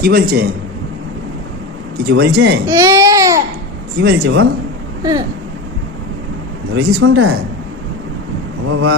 কি বলছে? কিছু বলছে? কি বলছে বল? ধরেছিস ফোনটা? ও বাবা,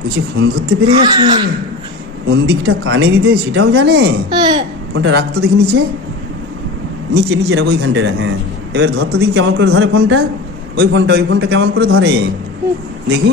বুঝি ফোন ধরতে পেরে গেছে। কোন দিকটা কানে দিতে সেটাও জানে। ফোনটা রাখতো দেখি নিচে, নিচে নিচে রাখ, ওইখানটা রাখ। হ্যাঁ, এবার ধর তো দেখি কেমন করে ধরে ফোনটা। ওই ফোনটা কেমন করে ধরে দেখি,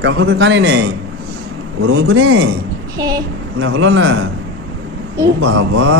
কেমন করে কানে নেয় ওরম করে। না হলো না। ও বাবা,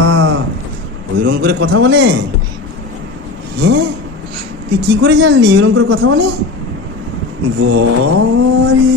ওইরকম করে কথা বলে? হ্যাঁ, তুই কি করে জানলি ওরকম করে কথা বলে? বলি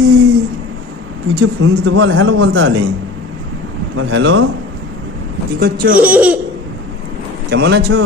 তুই যে ফোন দিতে, বল হ্যালো বল, তাহলে বল হ্যালো, কি করছো, কেমন আছো?